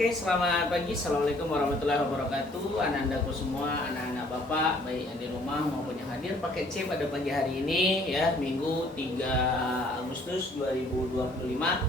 Oke, selamat pagi. Assalamualaikum warahmatullahi wabarakatuh. Anak-anakku semua, anak-anak bapak, baik yang di rumah maupun yang hadir pakai C pada pagi hari ini, ya, Minggu 3 Agustus 2025.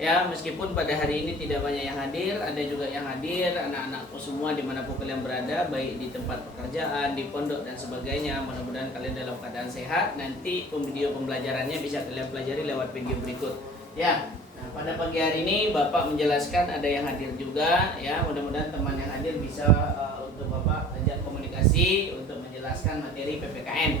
Ya, meskipun pada hari ini tidak banyak yang hadir, ada juga yang hadir, anak-anakku semua dimanapun kalian berada, baik di tempat pekerjaan, di pondok dan sebagainya. Mudah-mudahan kalian dalam keadaan sehat. Nanti video pembelajarannya bisa kalian pelajari lewat video berikut. Ya. Nah, pada pagi hari ini Bapak menjelaskan, ada yang hadir juga, ya. Mudah-mudahan teman yang hadir bisa untuk Bapak ajak komunikasi untuk menjelaskan materi PPKN.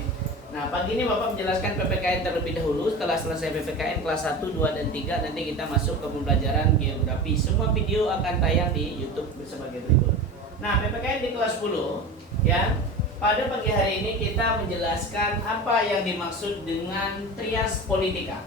Nah, pagi ini Bapak menjelaskan PPKN terlebih dahulu. Setelah selesai PPKN kelas 1, 2, dan 3, nanti kita masuk ke pembelajaran geografi. Semua video akan tayang di YouTube sebagai berikut. Nah, PPKN di kelas 10, ya. Pada pagi hari ini kita menjelaskan apa yang dimaksud dengan trias politika.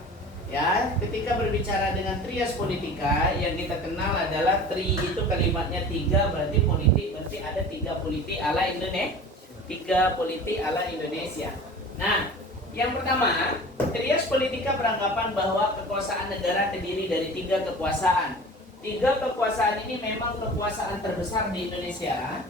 Ya, ketika berbicara dengan trias politika, yang kita kenal adalah tri itu kalimatnya 3, berarti politik, berarti ada 3 politik ala Indonesia. 3 politik ala Indonesia. Nah, yang pertama, trias politika beranggapan bahwa kekuasaan negara terdiri dari 3 kekuasaan. 3 kekuasaan ini memang kekuasaan terbesar di Indonesia.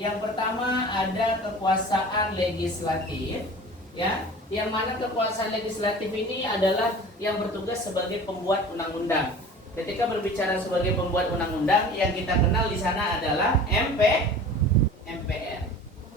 Yang pertama ada kekuasaan legislatif, ya, yang mana kekuasaan legislatif ini adalah yang bertugas sebagai pembuat undang-undang. Ketika berbicara sebagai pembuat undang-undang, yang kita kenal di sana adalah MPR.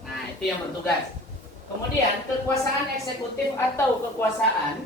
Nah, itu yang bertugas. Kemudian kekuasaan eksekutif atau kekuasaan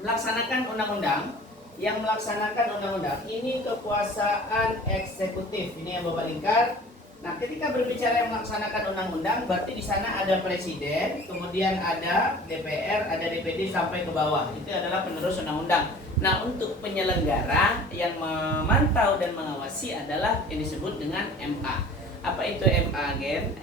melaksanakan undang-undang, yang melaksanakan undang-undang ini kekuasaan eksekutif. Ini yang Bapak lingkar. Nah, ketika berbicara yang melaksanakan undang-undang, berarti di sana ada presiden, kemudian ada DPR, ada DPD sampai ke bawah. Itu adalah penerus undang-undang. Nah, untuk penyelenggara yang memantau dan mengawasi adalah yang disebut dengan MA. Apa itu MA, Gen?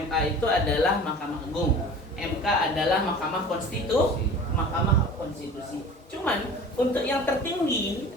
MA itu adalah Mahkamah Agung. MK adalah Mahkamah Konstitusi. Cuman untuk yang tertinggi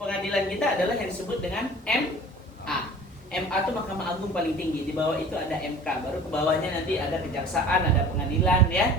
pengadilan kita adalah yang disebut dengan MA. MA itu Mahkamah Agung paling tinggi, di bawah itu ada MK, baru ke bawahnya nanti ada kejaksaan, ada pengadilan, ya.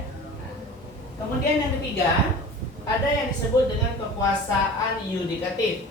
Kemudian yang ketiga, ada yang disebut dengan kekuasaan yudikatif.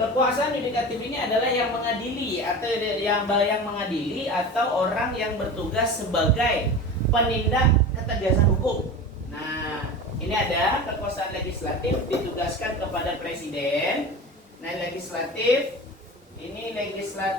Kekuasaan yudikatif ini adalah yang mengadili atau yang mengadili atau orang yang bertugas sebagai penindak ketegasan hukum. Nah, ini ada kekuasaan legislatif ditugaskan kepada presiden. Nah, legislatif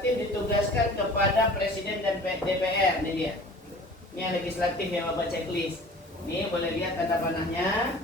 ditugaskan kepada presiden dan DPR. Ini dia. Ini yang legislatif yang Bapak checklist. Ini boleh lihat tanda panahnya.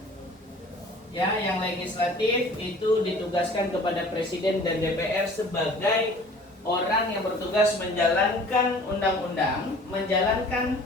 Ya, yang legislatif itu ditugaskan kepada presiden dan DPR sebagai orang yang bertugas menjalankan undang-undang, menjalankan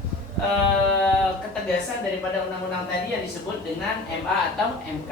ketegasan daripada undang-undang tadi yang disebut dengan MA atau MK.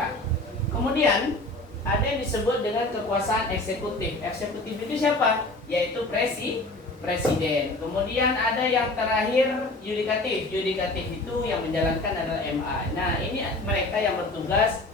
Kemudian ada yang disebut dengan kekuasaan eksekutif. Eksekutif itu siapa? Yaitu presiden. Kemudian ada yang terakhir yudikatif. Yudikatif itu yang menjalankan adalah MA. Nah, ini mereka yang bertugas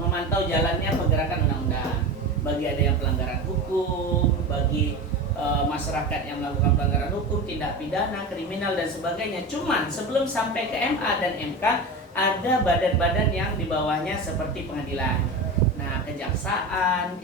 memantau jalannya pergerakan undang-undang. Bagi ada yang pelanggaran hukum, bagi masyarakat yang melakukan pelanggaran hukum, tindak pidana, kriminal dan sebagainya. Cuman sebelum sampai ke MA dan MK, ada badan-badan yang di bawahnya seperti pengadilan. Nah, kejaksaan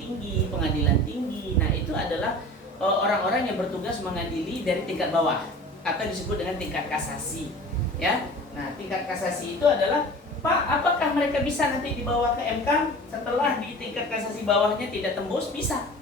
tinggi, pengadilan tinggi. Nah, itu adalah orang-orang yang bertugas mengadili dari tingkat bawah atau disebut dengan tingkat kasasi, ya. Nah, tingkat kasasi itu adalah, Pak, apakah mereka bisa nanti dibawa ke MK setelah di tingkat kasasi bawahnya tidak tembus? Bisa.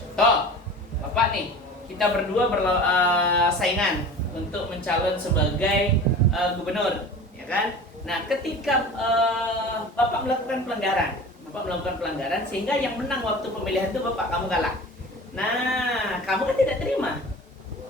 Contoh, Bapak nih, kita berdua saingan untuk mencalon sebagai gubernur, kan? Nah, ketika Bapak melakukan pelanggaran sehingga yang menang waktu pemilihan itu Bapak, kamu kalah. Nah, kamu kan tidak terima.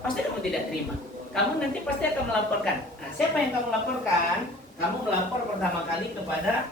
Pasti kamu tidak terima. Kamu nanti pasti akan melaporkan. Nah, siapa yang kamu laporkan? Kamu melapor pertama kali kepada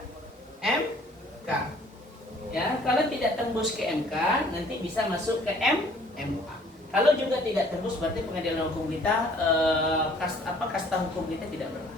MK. Ya, kalau tidak tembus ke MK, nanti bisa masuk ke MA. Kalau juga tidak tembus, berarti pengadilan hukum kita kasta hukum kita tidak berlaku.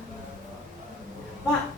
Pak,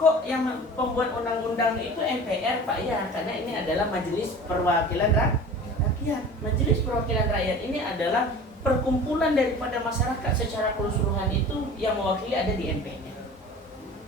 kok yang pembuat undang-undang itu MPR, Pak? Ya, karena ini adalah Majelis Perwakilan Rakyat. Majelis Perwakilan Rakyat ini adalah perkumpulan daripada masyarakat secara keseluruhan, itu yang mewakili ada di MPR.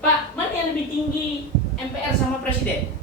Pak, mana yang lebih tinggi, MPR sama presiden?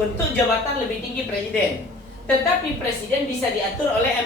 untuk jabatan lebih tinggi presiden. Tetapi presiden bisa diatur oleh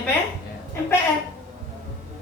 MPR.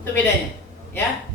Itu bedanya, ya.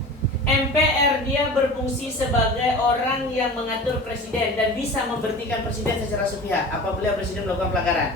MPR dia berfungsi sebagai orang yang mengatur presiden dan bisa memberhentikan presiden secara sepihak apabila presiden melakukan pelanggaran.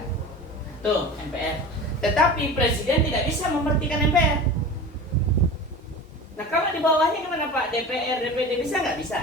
Tuh, MPR. Tetapi presiden tidak bisa memberhentikan MPR. Nah, kalau di bawahnya gimana Pak? DPR, DPD bisa nggak? Bisa.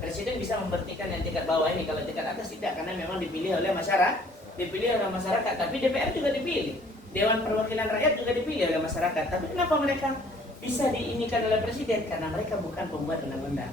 Presiden bisa memberhentikan yang tingkat bawah ini, kalau tingkat atas tidak, karena memang dipilih oleh masyarakat. Tapi DPR juga dipilih. Dewan Perwakilan Rakyat juga dipilih oleh masyarakat. Tapi kenapa mereka bisa diinikan oleh presiden? Karena mereka bukan pembuat undang-undang.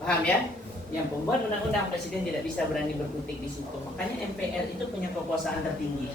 Paham ya? Yang pembuat undang-undang presiden tidak bisa berani berkutik di situ. Makanya MPR itu punya kekuasaan tertinggi.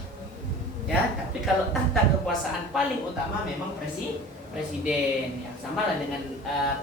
Ya, tapi kalau tahta kekuasaan paling utama memang presiden. Ya, sama lah dengan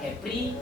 Kepri.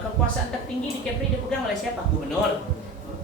Kekuasaan tertinggi di Kepri dipegang oleh siapa? Gubernur.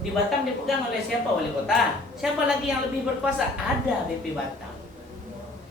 Di Batam dipegang oleh siapa? Wali kota. Siapa lagi yang lebih berkuasa? Ada BP Batam.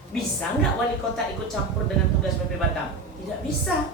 Bisa nggak wali kota ikut campur dengan tugas BP Batam? Tidak bisa.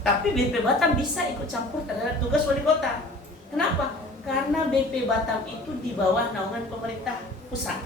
Tapi BP Batam bisa ikut campur terhadap tugas wali kota. Kenapa? Karena BP Batam itu di bawah naungan pemerintah pusat.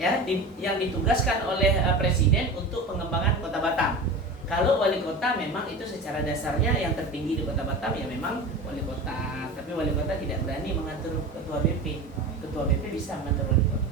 Ya, yang ditugaskan oleh presiden untuk pengembangan kota Batam. Kalau wali kota memang itu secara dasarnya yang tertinggi di kota Batam ya memang wali kota. Tapi wali kota tidak berani mengatur ketua BP. Ketua BP bisa mengatur wali kota.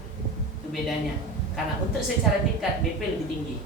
Itu bedanya. Karena untuk secara tingkat BP lebih tinggi.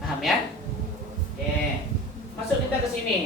Paham ya? Oke. Masuk kita ke sini.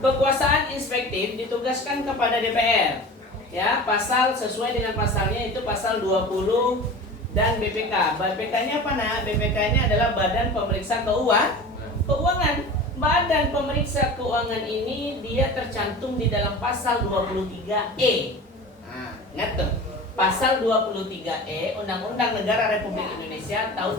Kekuasaan inspektif ditugaskan kepada DPR. Ya, pasal sesuai dengan pasalnya itu pasal 20 dan BPK. BPK-nya apa nah? BPK-nya adalah Badan Pemeriksa Keuangan. Badan Pemeriksa Keuangan ini dia tercantum di dalam pasal 23E. Nah, ingat tuh. Pasal 23E Undang-Undang Negara Republik Indonesia tahun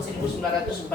1945.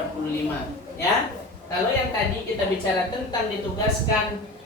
Ya. Kalau yang tadi kita bicara tentang ditugaskan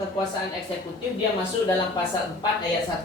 kekuasaan eksekutif, dia masuk dalam pasal 4 ayat 1.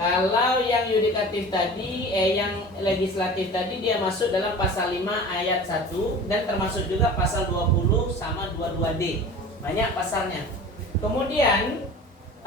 Kalau yang yudikatif tadi, yang legislatif tadi dia masuk dalam pasal 5 ayat 1 dan termasuk juga pasal 20 sama 22D. Banyak pasalnya. Kemudian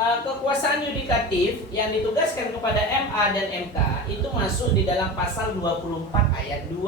kekuasaan yudikatif yang ditugaskan kepada MA dan MK itu masuk di dalam pasal 24 ayat 2.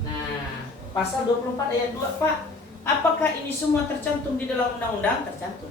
Nah, pasal 24 ayat 2, Pak, apakah ini semua tercantum di dalam undang-undang? Tercantum.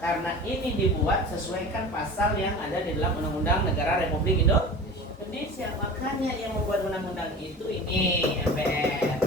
Karena ini dibuat sesuaikan pasal yang ada di dalam Undang-Undang Negara Republik Indonesia. Makanya yang membuat undang-undang itu ini MPR.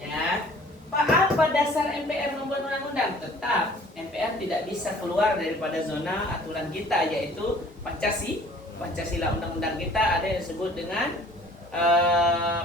Ya, Pak, apa dasar MPR membuat undang-undang? Tetap MPR tidak bisa keluar daripada zona aturan kita, yaitu Pancasila. Undang-undang kita ada yang disebut dengan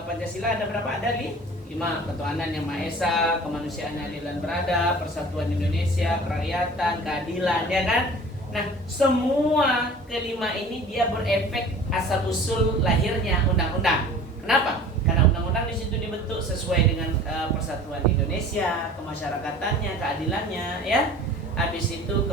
Pancasila ada berapa? Ada 5. Ketuhanan yang Maha Esa, kemanusiaan yang adil dan beradab, persatuan Indonesia, kerakyatan, keadilan, ya kan? Nah, semua kelima ini dia berefek asal usul lahirnya undang-undang. Kenapa? Karena undang-undang di situ dibentuk sesuai dengan persatuan Indonesia, kemasyarakatannya, keadilannya, ya. Habis itu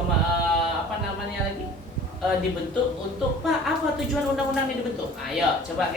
dibentuk untuk apa tujuan undang-undang ini dibentuk? Ayo, coba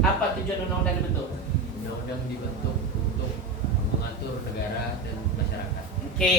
apa tujuan undang-undang dibentuk? Undang-undang dibentuk untuk mengatur negara dan masyarakat. Oke,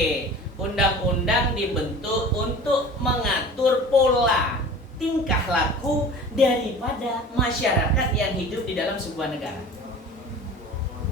undang-undang dibentuk untuk mengatur pola tingkah laku daripada masyarakat yang hidup di dalam sebuah negara.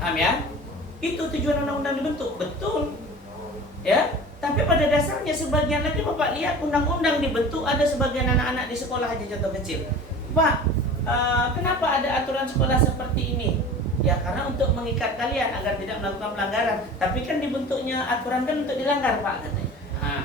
Paham ya? Itu tujuan undang-undang dibentuk, betul. Ya, tapi pada dasarnya sebagian lagi Bapak lihat undang-undang dibentuk ada sebagian anak-anak di sekolah aja contoh kecil. Pak, kenapa ada aturan sekolah seperti ini? Ya karena untuk mengikat kalian agar tidak melakukan pelanggaran. Tapi kan dibentuknya aturan kan untuk dilanggar Pak katanya. Nah,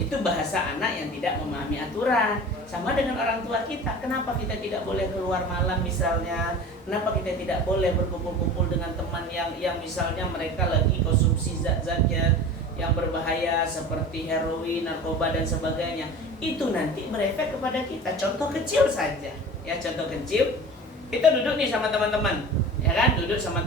itu bahasa anak yang tidak memahami aturan. Sama dengan orang tua kita. Kenapa kita tidak boleh keluar malam misalnya? Kenapa kita tidak boleh berkumpul-kumpul dengan teman yang misalnya mereka lagi konsumsi zat-zatnya yang berbahaya seperti heroin, narkoba dan sebagainya. Itu nanti berefek kepada kita. Contoh kecil saja. Ya contoh kecil. Kita duduk nih sama teman-teman. Ya kan, duduk sama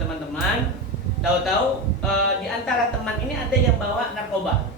teman-teman, tahu-tahu di antara teman ini ada yang bawa narkoba.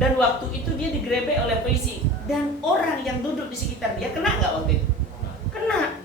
Dan waktu itu dia digerebek oleh polisi. Dan orang yang duduk di sekitar dia kena nggak waktu itu? Kena.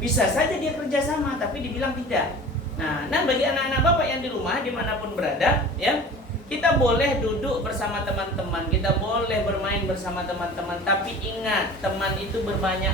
Bisa saja dia kerjasama, tapi dibilang tidak. Nah bagi anak-anak Bapak yang di rumah dimanapun berada, ya Kita boleh duduk bersama teman-teman, kita boleh bermain bersama teman-teman, tapi ingat, teman itu banyak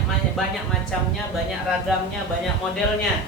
macamnya, banyak ragamnya, banyak modelnya.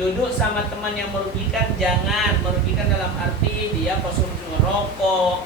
Duduk sama teman yang merugikan, jangan. Merugikan dalam arti dia konsumsi rokok,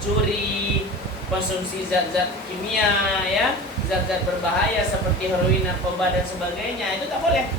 curi, konsumsi zat-zat kimia, ya, zat-zat berbahaya seperti heroin, narkoba dan sebagainya, itu tak boleh.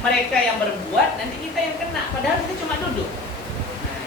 Mereka yang berbuat, nanti kita yang kena, padahal kita cuma duduk.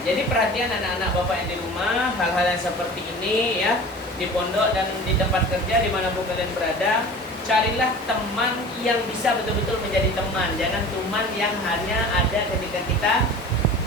Jadi perhatian anak-anak bapak yang di rumah, hal-hal yang seperti ini ya, di pondok dan di tempat kerja dimanapun kalian berada, carilah teman yang bisa betul-betul menjadi teman. Jangan teman yang hanya ada ketika kita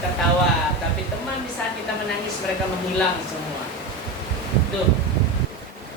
tertawa, tapi teman di saat kita menangis mereka menghilang semua. Tuh,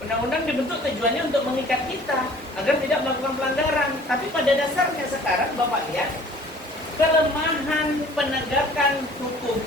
undang-undang dibentuk tujuannya untuk mengikat kita agar tidak melakukan pelanggaran. Tapi pada dasarnya sekarang bapak lihat kelemahan penegakan hukum.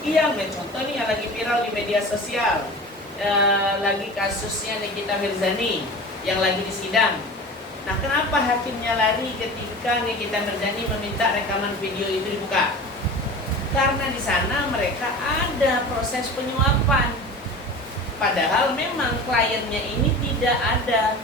Iya, contoh nih yang lagi viral di media sosial, lagi kasusnya Nikita Mirzani yang lagi disidang. Nah, kenapa hakimnya lari ketika Nikita Mirzani meminta rekaman video itu dibuka? Karena di sana mereka ada proses penyuapan. Padahal memang kliennya ini tidak ada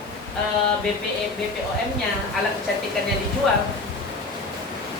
BPOM-nya, alat kecantikannya dijual.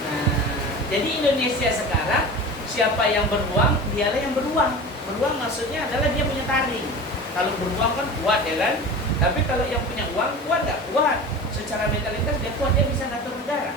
Nah, jadi Indonesia sekarang siapa yang beruang, dialah yang beruang. Beruang maksudnya adalah dia punya taring. Kalau beruang kan kuat ya kan. Tapi kalau yang punya uang kuat nggak kuat. Secara mentalitas dia kuat, dia bisa ngatur negara.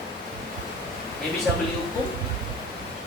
Dia bisa beli hukum.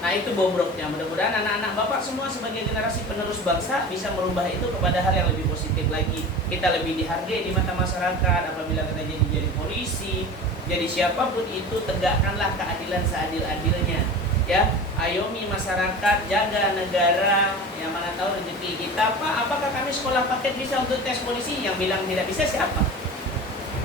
Nah itu bobroknya. Mudah-mudahan anak-anak bapak semua sebagai generasi penerus bangsa bisa merubah itu kepada hal yang lebih positif lagi. Kita lebih dihargai di mata masyarakat. Apabila kita jadi polisi, jadi siapapun itu, tegakkanlah keadilan seadil-adilnya. Ya, ayomi masyarakat, jaga negara. Yang mana tahu rezeki kita, Pak, apakah kami sekolah paket bisa untuk tes polisi? Yang bilang tidak bisa siapa?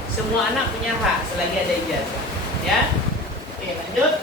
Semua anak punya hak selagi ada ijazah. Ya, oke, lanjut.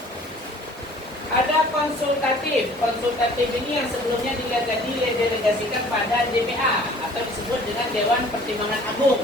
Ada konsultatif. Konsultatif ini yang sebelumnya didelegasikan pada DPA atau disebut dengan Dewan Pertimbangan Agung.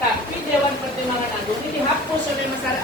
Tapi Dewan Pertimbangan Agung ini dihapus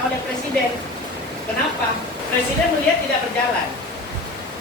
oleh Presiden. Kenapa? Presiden melihat tidak berjalan,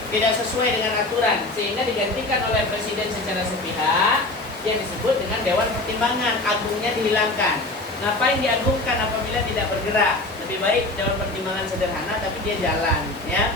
tidak sesuai dengan aturan, sehingga digantikan oleh Presiden secara sepihak yang disebut dengan Dewan Pertimbangan. Agungnya dihilangkan. Ngapain diagungkan apabila tidak bergerak? Lebih baik Dewan Pertimbangan sederhana tapi dia jalan, ya.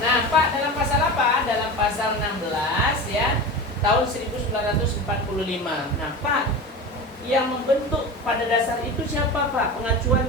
Nah, Pak, dalam pasal apa? Dalam pasal 16 ya, tahun 1945. Nah, Pak, yang membentuk pada dasar itu siapa, Pak? Pengacuan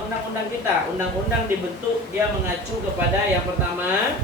undang-undang kita. Undang-undang dibentuk, dia mengacu kepada yang pertama,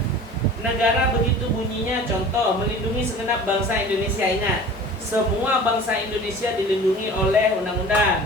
negara begitu bunyinya, contoh, melindungi segenap bangsa Indonesia. Ingat, semua bangsa Indonesia dilindungi oleh undang-undang.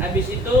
Habis itu,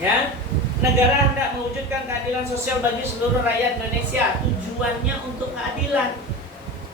ya, negara hendak mewujudkan keadilan sosial bagi seluruh rakyat Indonesia. Tujuannya untuk keadilan.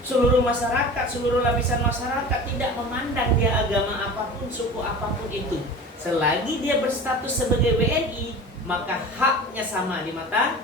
Seluruh masyarakat, seluruh lapisan masyarakat, tidak memandang dia agama apapun, suku apapun itu. Selagi dia berstatus sebagai WNI, maka haknya sama di mata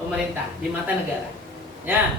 pemerintah, di mata negara. Ya,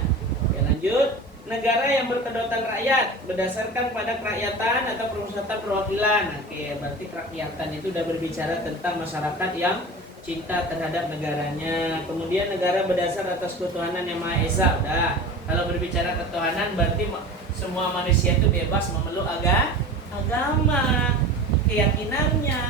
lanjut. Negara yang berkedaulatan rakyat berdasarkan pada kerakyatan atau pemusatan perwakilan. Oke, berarti kerakyatan itu udah berbicara tentang masyarakat yang cinta terhadap negaranya. Kemudian negara berdasar atas ketuhanan yang Maha Esa. Udah. Kalau berbicara ketuhanan berarti semua manusia itu bebas memeluk agama, keyakinannya.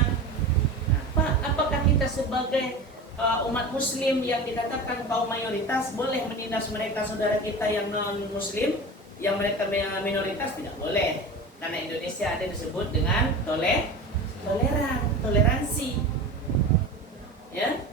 Nah, Pak, apakah kita sebagai umat muslim yang dikatakan kaum mayoritas boleh menindas mereka saudara kita yang non muslim, yang mereka minoritas? Tidak boleh. Karena Indonesia ada disebut dengan toleransi. Ya.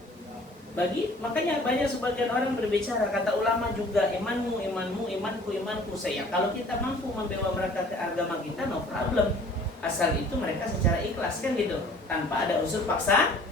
Makanya banyak sebagian orang berbicara, kata ulama juga, imanmu, imanku. Saya kalau kita mampu membawa mereka ke agama kita, no problem. Asal itu mereka secara ikhlas kan gitu, tanpa ada unsur paksaan.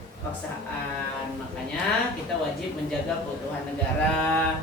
Makanya kita wajib menjaga keutuhan negara,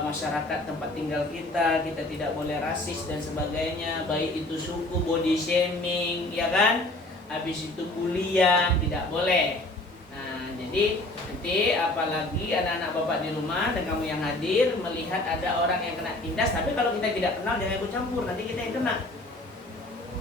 masyarakat tempat tinggal kita tidak boleh rasis dan sebagainya, baik itu suku, body shaming, ya kan? Habis itu kuliah tidak boleh. Nah, jadi nanti apalagi anak-anak bapak di rumah dan kamu yang hadir melihat ada orang yang kena tindas, tapi kalau kita tidak kenal jangan ikut campur, nanti kita yang kena.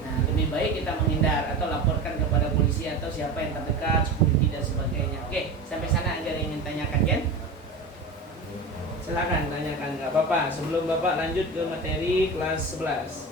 Nah, lebih baik kita menghindar atau laporkan kepada polisi atau siapa yang terdekat, security dan sebagainya. Oke, sampai sana aja yang ingin tanyakan, Ken. Silakan tanyakan, nggak apa-apa. Sebelum Bapak lanjut ke materi kelas 11.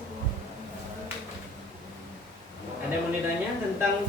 Ada yang mau ditanya tentang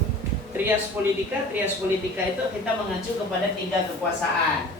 trias politika? Trias politika itu kita mengacu kepada 3 kekuasaan.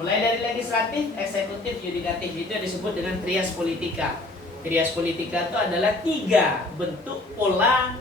Mulai dari legislatif, eksekutif, yudikatif, itu disebut dengan trias politika. Trias politika itu adalah 3 bentuk pola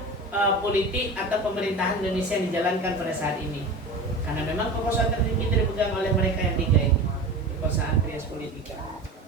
politik atau pemerintahan Indonesia yang dijalankan pada saat ini. Karena memang kekuasaan tertinggi dipegang oleh mereka yang 3 ini. Kekuasaan trias politika.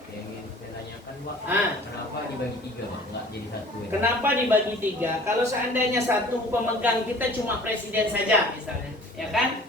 Yang ingin saya tanyakan, Pak, Ah. kenapa dibagi 3, Pak? Nggak jadi 1 ya? Kenapa dibagi 3? Kalau seandainya satu pemegang kita cuma presiden saja misalnya, ya kan?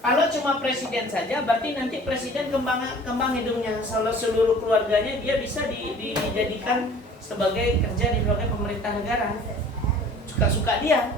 Kalau cuma presiden saja, berarti nanti presiden kembang hidungnya. Seluruh keluarganya dia bisa dijadikan sebagai kerja di sebagai pemerintah negara. Suka-suka dia.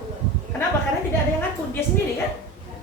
Kenapa? Karena tidak ada yang ngatur, dia sendiri kan?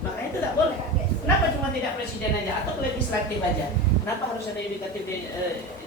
Makanya itu tidak boleh. Kenapa cuma tidak presiden aja atau legislatif aja? Kenapa harus ada yudikatif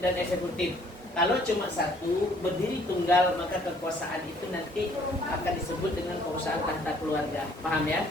dan eksekutif? Kalau cuma satu berdiri tunggal, maka kekuasaan itu nanti akan disebut dengan kekuasaan tahta keluarga. Paham ya?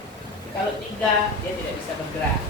Kalau 3 dia tidak bisa bergerak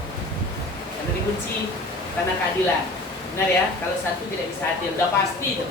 karena dikunci karena keadilan. Benar ya? Kalau 1 tidak bisa adil, udah pasti itu.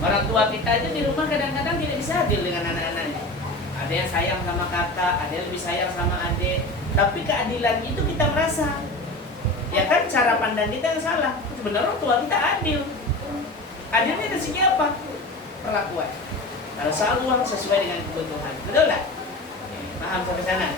Orang tua kita aja di rumah kadang-kadang tidak bisa adil dengan anak-anaknya. Ada yang sayang sama kakak, ada yang lebih sayang sama adik. Tapi keadilan itu kita merasa, ya kan, cara pandang kita yang salah. Sebenarnya orang tua kita adil. Adilnya dari segi apa? Perlakuan. Kalau soal uang sesuai dengan kebutuhan, betul nggak? Paham sampai sana?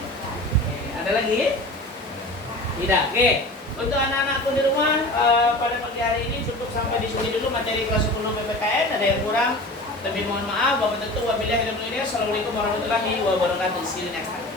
Ada lagi? Tidak. Oke. Untuk anak-anakku di rumah pada pagi hari ini cukup sampai di sini dulu materi kelas 10 PPKN. Ada yang kurang, lebih mohon maaf. Bapak tentu wabillahi taufiq wal hidayah. Assalamualaikum warahmatullahi wabarakatuh. See you next time.